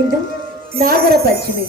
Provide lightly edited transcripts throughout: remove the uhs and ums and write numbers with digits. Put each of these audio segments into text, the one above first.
ಇಂದು ನಾಗರ ಪಂಚಮಿ.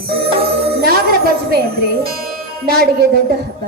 ನಾಗರ ಪಂಚಮಿ ಅಂದ್ರೆ ನಾಡಿಗೆ ದೊಡ್ಡ ಹಬ್ಬ.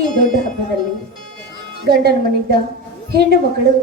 ಈ ದೊಡ್ಡ ಹಬ್ಬದಲ್ಲಿ ಗಂಡನ ಮನೆಯಿಂದ ಹೆಣ್ಣು ಮಕ್ಕಳು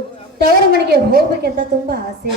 ತವರ ಮನೆಗೆ ಹೋಗ್ಬೇಕಂತ ತುಂಬಾ ಆಸೆ.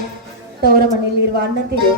ತವರ ಮನೆಯಲ್ಲಿರುವ ಅಣ್ಣಂದಿರು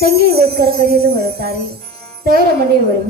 ತಂಗಿಗೋಸ್ಕರ ಕರೆಯಲು ಬರುತ್ತಾರೆ. ತವರ ಮನೆಯವರು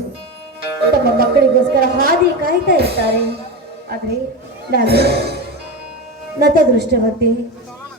ತಮ್ಮ ಮಕ್ಕಳಿಗೋಸ್ಕರ ಹಾದಿ ಕಾಯ್ತಾ ಇರ್ತಾರೆ. ಆದರೆ ನಾನು ನತದೃಷ್ಟವತಿ,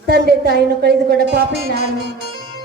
ತಂದೆ ತಾಯಿಯನ್ನು ಕಳೆದುಕೊಂಡ ಪಾಪಿ ನಾನು.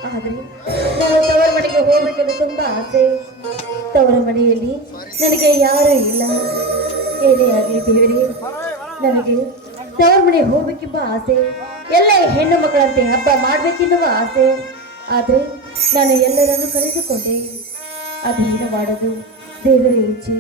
ಆದರೆ ನಾನು ತವರ ಮನೆಗೆ ಹೋಗ್ಬೇಕಂತ ತುಂಬಾ ಆಸೆ. ತವರ ಮನೆಯಲ್ಲಿ ನನಗೆ ಯಾರೂ ಇಲ್ಲ. ಏನೇ ಆಗಲಿ ದೇವರೇ, ನನಗೆ ತವರ ಮನೆಗೆ ಹೋಗ್ಬೇಕೆಂಬ ಆಸೆ. ಎಲ್ಲ ಹೆಣ್ಣು ಮಕ್ಕಳಂತೆ ಹಬ್ಬ ಮಾಡ್ಬೇಕೆನ್ನುವ ಆಸೆ. ಆದರೆ ನಾನು ಎಲ್ಲರನ್ನು ಕಳೆದುಕೊಂಡೆ. ಅದೇನು ಮಾಡೋದು, ದೇವರ ಇಚ್ಛೆ.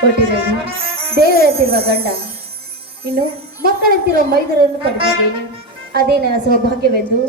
ಕೊಟ್ಟಿದ್ದೇನೆ ದೇವರಂತಿರುವ ಗಂಡ, ಇನ್ನು ಮಕ್ಕಳಂತಿರುವ ಮೈದರನ್ನು ಪಡೆದಿದ್ದೇನೆ. ಅದೇ ನನ್ನ ಸೌಭಾಗ್ಯವೆಂದು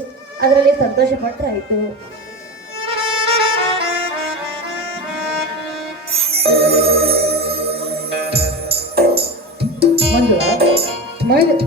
ಅದರಲ್ಲಿ ಸಂತೋಷ ಪಟ್ಟರಾಯಿತು.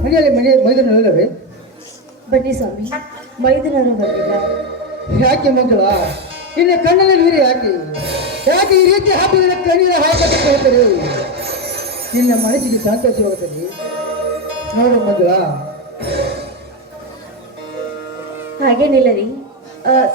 ಮನೆಯಲ್ಲಿ ಮೈದನಲ್ಲವೇ? ಬನ್ನಿ ಸ್ವಾಮಿ, ಮೈದನರು ಬಂದಿಲ್ಲ. ಯಾಕೆ ಮಂಜುಳ, ನಿನ್ನ ಕಣ್ಣಲ್ಲಿ ನೀರು ಯಾಕೆ ಯಾಕೆ ಈ ರೀತಿ ಹಬ್ಬದ ಕಣ್ಣೀರ ಹಾಕಕ್ಕೆ ಹೇಳ್ತಾರೆ? ನಿನ್ನ ಮನಸ್ಸಿಗೆ ಸಂತೋಷವಾಗುತ್ತದೆ ನೋಡು ಮಂಜುಳ. ಹಾಗೇನಿಲ್ಲ ರೀ,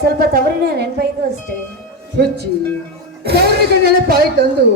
ಸ್ವಲ್ಪ ತವರಿನ ನೆನಪಾಯ್ತು ಅಷ್ಟೇ. ಹುಚ್ಚಿ, ತವರಿನ ನೆನಪಾಯ್ತು ಅಂದು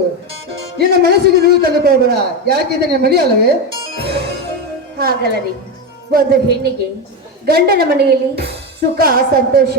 ನಿನ್ನ ಮನಸ್ಸಿಗೆ ನೀವು ತಂದುಕೊಳ್ಬೇಡ. ಯಾಕೆಂದ್ರೆ ನಿನ್ನ ಮನೆ ಅಲ್ಲವೇ? ಹಾಗಲ್ಲ ರೀ, ಒಂದು ಹೆಣ್ಣಿಗೆ ಗಂಡನ ಮನೆಯಲ್ಲಿ ಸುಖ ಸಂತೋಷ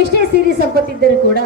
ಎಷ್ಟೇ ಸಿರಿ ಸಂಪತ್ತಿದ್ದರೂ ಕೂಡ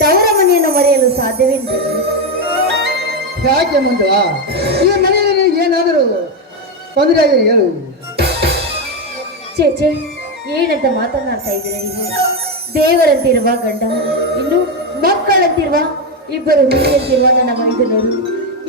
ತವರ ಮನೆಯನ್ನು ಮರೆಯಲು ಸಾಧ್ಯವಿಲ್ಲ. ಯಾಕೆ ಮಂಜುಳ, ಈ ಮನೆಯಲ್ಲಿ ಏನಾದರೂ ತೊಂದರೆ ಆಗಿದೆ ಹೇಳು. ಚೇಚೆ, ಏನಂತ ಮಾತನಾಡ್ತಾ ಇದ್ದೀರ ನೀವು? ದೇವರಂತಿರುವ ಗಂಡ, ಇನ್ನು ಮಕ್ಕಳಂತಿರುವ ಇಬ್ಬರು ಹುಡುಗಿಯಂತಿರುವ ನನ್ನ ಮೈದನರು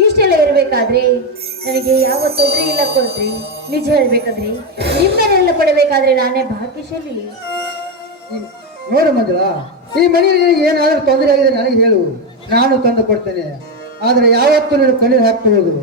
ಇಷ್ಟೆಲ್ಲ ಇರಬೇಕಾದ್ರೆ ನನಗೆ ಯಾವ ತೊಂದರೆ ಇಲ್ಲ ಕೊಡ್ರಿ. ನಿಜ ಹೇಳ್ಬೇಕಾದ್ರೆ ನಿಮ್ಮನ್ನೆಲ್ಲ ಪಡಬೇಕಾದ್ರೆ ನಾನೇ ಭಾಗ್ಯಶಾಲಿ. ನೋಡು ಮಂಜುಳ, ಈ ಮನೆಯಲ್ಲಿ ಏನಾದರೂ ತೊಂದರೆ ಆಗಿದೆ ನನಗೆ ಹೇಳು, ನಾನು ತಂದು ಕೊಡ್ತೇನೆ. ಆದರೆ ಯಾವತ್ತೂ ನೀನು ಕಣ್ಣೀರು ಹಾಕ್ತಿರೋದು,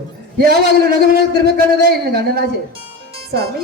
ಯಾವಾಗಲೂ ನಗತಿರ್ಬೇಕನ್ನೋದೇ ಇನ್ನು ಗಂಡನ ಆಸೆ. ಸ್ವಾಮಿ,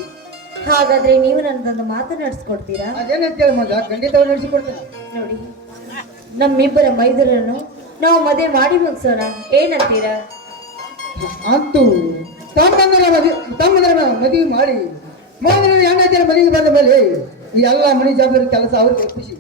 ಹಾಗಾದ್ರೆ ನೀವು ನನ್ನದೊಂದು ಮಾತನಾಡಿಸ್ಕೊಡ್ತೀರಾ? ಅದೇನಂತೇಳಿ ಮಂಜುಳ, ಖಂಡಿತವಾಗಿ ನಡೆಸಿಕೊಡ್ತೇನೆ. ನೋಡಿ, ನಮ್ಮಿಬ್ಬರ ಮೈದರನ್ನು ನಾವು ಮದುವೆ ಮಾಡಿ ಮುಗಿಸೋಣ, ಏನಂತೀರಾ? ಅಂತೂ ತಮ್ಮಂದರ ಮದುವೆ ಮಾಡಿ ಮೊದಲನೇ ಹೆಣ್ಣಾಚಾರ ಮದುವೆಗೆ ಬಂದ ಮೇಲೆ ಈ ಎಲ್ಲ ಮನೆ ಜವಾಬ್ದಾರಿ ಕೆಲಸ ಅವ್ರಿಗೆ ಒಪ್ಪಿಸಿ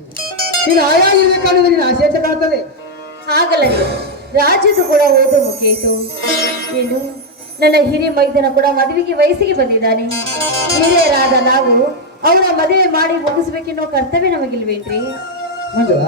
ಈಗ ಆಯಾಗಿರ್ಬೇಕಾದ್ರೆ ನಿನ್ನ ಆಸೆ ಅಂತ ಕಾಣ್ತದೆ. ಹಾಗಲ್ಲ, ರಾಜ್ಯದ ಕೂಡ ಓದು ಮುಗಿಯಿತು. ಇನ್ನು ನನ್ನ ಹಿರಿಯ ಮೈದನ ಕೂಡ ಮದುವೆಗೆ ವಯಸ್ಸಿಗೆ ಬಂದಿದ್ದಾನೆ. ಹಿರಿಯರಾದ ನಾವು ಅವರ ಮದುವೆ ಮಾಡಿ ಮುಗಿಸ್ಬೇಕೆನ್ನುವ ಕರ್ತವ್ಯ ನಮಗಿಲ್ವೇನ್ರಿ? ಮಂಜುಳ,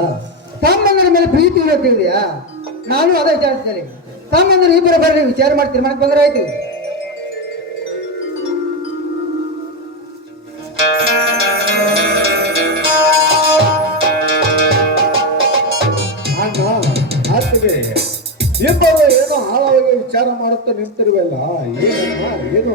ತಮ್ಮಂದರ ಮೇಲೆ ಪ್ರೀತಿ ಇರುತ್ತಿದೆಯಾ? ನಾನು ಅದೇ ವಿಚಾರಿಸ್ತೇನೆ. ತಮ್ಮಂದರು ಇಬ್ಬರು ಬರ್ರಿ, ವಿಚಾರ ಮಾಡಿ ತೀರ್ಮಾನಕ್ಕೆ ಬಂದ್ರೆ ಆಯ್ತು. ಇಬ್ಬರು ಏನೋ ಆಳವಾಗಿ ವಿಚಾರ ಮಾಡುತ್ತಾ ನಿಂತಿರುವಲ್ಲ, ಏನು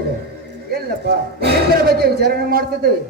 ಏನಪ್ಪ, ಇಬ್ಬರ ಬಗ್ಗೆ ವಿಚಾರಣೆ ಮಾಡ್ತಿದ್ದೇವೆ.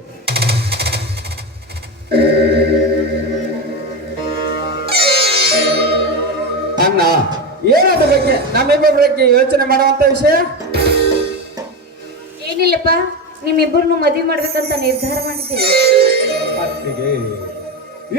ಅಣ್ಣ, ಏನದ ಬಗ್ಗೆ ನಮ್ಮಿಬ್ಬರ ಬಗ್ಗೆ ಯೋಚನೆ ಮಾಡುವಂತ ವಿಷಯ? ಏನಿಲ್ಲಪ್ಪ, ನಿಮ್ಮಿಬ್ಬರನ್ನು ಮದುವೆ ಮಾಡ್ಬೇಕಂತ ನಿರ್ಧಾರ ಮಾಡಿದ್ದೀವಿ. ಅತ್ತಿಗೆ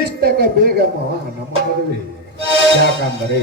ಇಷ್ಟಕ್ಕ ಬೇಗಮ್ಮ ನಮ್ಮ ಮದುವೆ. ಯಾಕಂದರೆ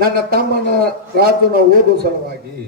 ನನ್ನ ತಮ್ಮನ ರಾಜನ ಓದು ಸಲುವಾಗಿ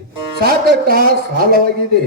ಸಾಕಟ್ಟ ಸಾಲವಾಗಿದೆ.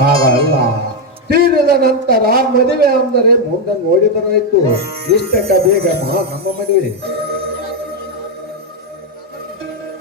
ಹಾಗಲ್ಲ, ತೀರಿದ ನಂತರ ಮದುವೆ ಅಂದರೆ ಮುಂದೆ ನೋಡಿದರಾಯ್ತು. ಇಷ್ಟಕ್ಕ ಬೇಗಮ್ಮ ನಮ್ಮ ಮದುವೆ.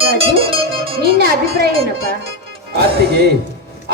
ರಾಜು, ನಿನ್ನ ಅಭಿಪ್ರಾಯ ಏನಪ್ಪ? ಅತ್ತಿಗೆ,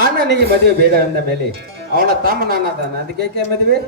ಅಣ್ಣನಿಗೆ ಮದುವೆ ಬೇಡ ಅಂದ ಮೇಲೆ ಅವನ ತಮ್ಮ ನಾನದಾನ, ಅದಕ್ಕೆ ಮದುವೆ?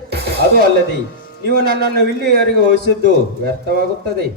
ಅದು ಅಲ್ಲದೆ ನೀವು ನನ್ನನ್ನು ಇಲ್ಲಿಯವರೆಗೆ ವಹಿಸಿದ್ದು ವ್ಯರ್ಥವಾಗುತ್ತದೆ.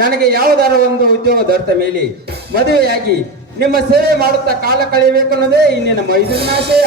ನನಗೆ ಯಾವುದಾರ ಒಂದು ಉದ್ಯೋಗ ದೊರೆತ ಮೇಲೆ ಮದುವೆಯಾಗಿ ನಿಮ್ಮ ಸೇವೆ ಮಾಡುತ್ತಾ ಕಾಲ ಕಳೆಯಬೇಕನ್ನೋದೇ ಇನ್ನಿನ ಮೈದನ ಆಶಯ.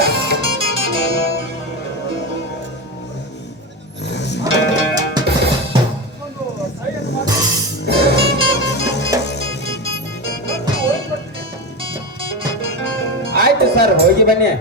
ಆಯ್ತು ಸರ್, ಹೋಗಿ ಬನ್ನಿ.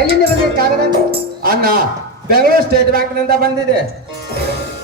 ಎಲ್ಲಿಂದ ಬಂದಿದೆ ಕಾಗದ? ಅಣ್ಣ, ಬೆಂಗಳೂರು ಸ್ಟೇಟ್ ಬ್ಯಾಂಕ್ನಿಂದ ಬಂದಿದೆ.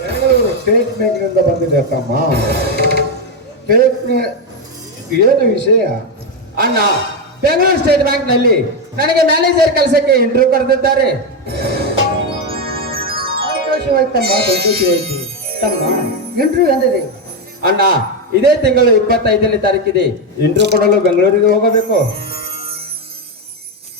ಬೆಂಗಳೂರು ಸ್ಟೇಟ್ ಬ್ಯಾಂಕ್ನಿಂದ ಬಂದಿದೆ ತಮ್ಮ. ಏನು ವಿಷಯ? ಅಣ್ಣ, ಬೆಂಗಳೂರು ಸ್ಟೇಟ್ ಬ್ಯಾಂಕ್ ನಲ್ಲಿ ನನಗೆ ಮ್ಯಾನೇಜರ್ ಕೆಲಸಕ್ಕೆ ಇಂಟರ್ವ್ಯೂ ಕರೆದಿದ್ದಾರೆ. ಸಂತೋಷವಾಯ್ತು ತಮ್ಮ, ಸಂತೋಷವಾಯ್ತು ತಮ್ಮ. ಇಂಟರ್ವ್ಯೂ ಎಂದಿದೆ? ಅಣ್ಣ, ಇದೇ ತಿಂಗಳು 25ನೇ ತಾರೀಕಿದೆ. ಇಂಟರ್ವ್ಯೂ ಕೊಡಲು ಬೆಂಗಳೂರಿಗೆ ಹೋಗಬೇಕು.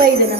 ಮೈದುನ,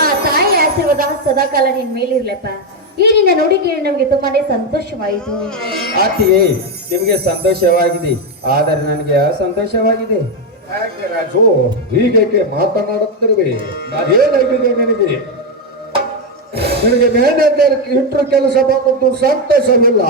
ಆ ತಾಯಿ ಆಶೀರ್ವಾದ ಸದಾಕಾಲ ನಿನ್ ಮೇಲಿರ್ಲಪ್ಪ. ಈ ನಿನ್ನ ನೋಡಿ ಕೇಳಿ ನಮ್ಗೆ ತುಂಬಾನೇ ಸಂತೋಷವಾಯಿತು. ಆತಿಗೆ ನಿಮಗೆ ಸಂತೋಷವಾಗಿದೆ, ಆದರೆ ನನಗೆ ಅಸಂತೋಷವಾಗಿದೆ. ಯಾಕೆ ರಾಜು ಹೀಗೇಕೆ ಮಾತನಾಡುತ್ತಿರುವೆ? ಏನಾಗಿದೆ ನಿನಗೆ? ನಿನಗೆ ಮ್ಯಾನೇಜರ್ ಇಟ್ಟರು ಕೆಲಸ ಬಂದದ್ದು ಸಂತೋಷವಿಲ್ಲ?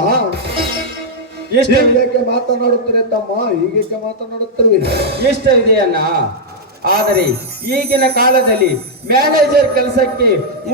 ಎಷ್ಟು ಹೀಗೇಕೆ ಮಾತನಾಡುತ್ತೀರಿ ತಮ್ಮ? ಹೀಗೇಕೆ ಮಾತನಾಡುತ್ತಿರುವೆ? ಇಷ್ಟವಿದೆ ಅಣ್ಣ, ಆದರೆ ಈಗಿನ ಕಾಲದಲ್ಲಿ ಮ್ಯಾನೇಜರ್ ಕೆಲಸಕ್ಕೆ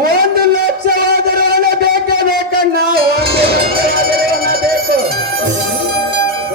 1 ಲಕ್ಷವಾದರೂ ಹಣ ಬೇಕೇ ಬೇಕಣ್ಣ. 1 ಲಕ್ಷವಾದರೂ ಹಣ ಬೇಕು.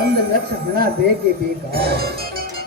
1 ಲಕ್ಷ ಹಣ ಬೇಕೇ ಬೇಕಾ?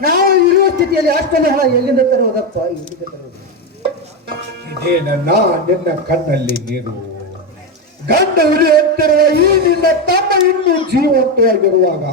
ನಾವು ಇರುವ ಸ್ಥಿತಿಯಲ್ಲಿ ಅಷ್ಟೊಂದು ಹಣ ಎಲ್ಲಿಂದ ತರುವುದಪ್ಪ? ಎಲ್ಲಿಂದ ತರುವುದು? ಇದೇನನ್ನ ನಿನ್ನ ಕಣ್ಣಲ್ಲಿ ನೀರು ಗಂಡ ಉರಿಯುತ್ತಿರುವ ಈ ನಿನ್ನ ತಮ್ಮ ಇನ್ನೂ ಜೀವಂತವಾಗಿರುವಾಗ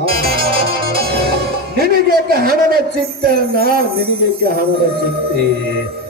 ನಿನಗೇಕೆ ಹಣದ ಚಿಂತೆ ಅನ್ನ? ನಿನಗೇಕೆ ಹಣದ ಚಿಂತೆ?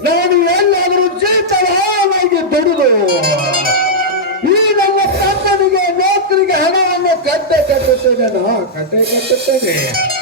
ನಾನು ಎಲ್ಲಾದರೂ ಜೀತವಾಗಿ ದುಡಿದು ಈ ನನ್ನ ತಮ್ಮನಿಗೆ ನೌಕರಿಗೆ ಹಣವನ್ನು ಕಟ್ಟುತ್ತೇನೆ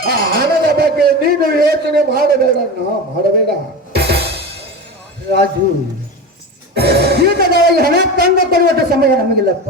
ಆ ಹಣದ ಬಗ್ಗೆ ನೀನು ಯೋಚನೆ ಮಾಡಬೇಡಣ್ಣ, ಮಾಡಬೇಡ. ರಾಜು, ಜೀತದೊಳಗೆ ಹಣ ತಂದು ಕೊಡುವಂತ ಸಮಯ ನಮಗಿಲ್ಲಪ್ಪ.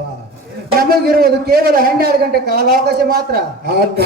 ನಮಗಿರುವುದು ಕೇವಲ 12 ಗಂಟೆ ಕಾಲಾವಕಾಶ ಮಾತ್ರ. ಅಣ್ಣ,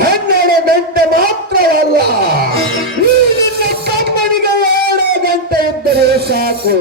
12 ಗಂಟೆ ಮಾತ್ರವಲ್ಲ, ಈ ನಿನ್ನ ತಮ್ಮನಿಗೆ 7 ಗಂಟೆ ಇದ್ದರೆ ಸಾಕು.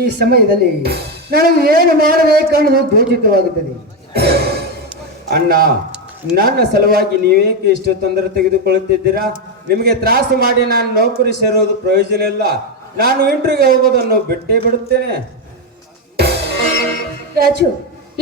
ಈ ಸಮಯದಲ್ಲಿ ನನಗೆ ಏನು ಮಾಡಬೇಕನ್ನೋದು ಗೋಚಿತವಾಗುತ್ತದೆ. ಅಣ್ಣ, ನನ್ನ ಸಲುವಾಗಿ ನೀವೇಕೆ ಇಷ್ಟು ತೊಂದರೆ ತೆಗೆದುಕೊಳ್ಳುತ್ತಿದ್ದೀರಾ? ನಿಮಗೆ ತ್ರಾಸು ಮಾಡಿ ನಾನು ನೌಕರಿ ಸೇರೋದು ಪ್ರಯೋಜನ ಇಲ್ಲ. ನಾನು ಇಂಟರ್ವ್ಯೂಗೆ ಹೋಗೋದನ್ನು ಬಿಟ್ಟೇ ಬಿಡುತ್ತೇನೆ. ರಾಜು,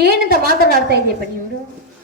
ಏನಂತ ಮಾತನಾಡ್ತಾ ಇದೆಯಪ್ಪ ನೀವು?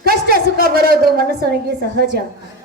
ಕಷ್ಟ ಸುಖ ಬರೋದು ಮನಸ್ಸನಿಗೆ ಸಹಜ.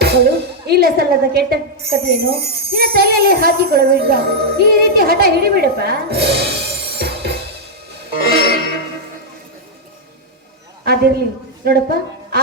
ಅವಳು ಇಲ್ಲ ಸಲ್ಲದ ಕೆಟ್ಟ ಕಥೆಯನ್ನು ನಿನ್ನ ತಲೆಯಲ್ಲಿ ಹಾಕಿಕೊಳ್ಳಬೇಡ. ಈ ರೀತಿ ಹಠ ಹಿಡಿಬಿಡಪ್ಪ. ಅದಿರ್ಲಿ ನೋಡಪ್ಪ,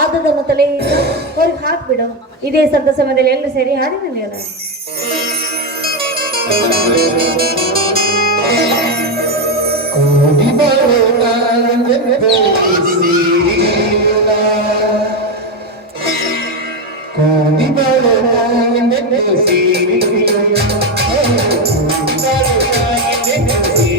ಆದದನ್ನು ತಲೆಯಿಂದ ಹೊರಗೆ ಹಾಕ್ಬಿಡು. ಇದೇ ಸಂತ ಸಮಯದಲ್ಲಿ ಎಲ್ಲರೂ ಸೇರಿ ಹಾಡಿನಲ್ಲಿ ಅಲ್ಲ.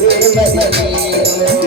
Terima kasih.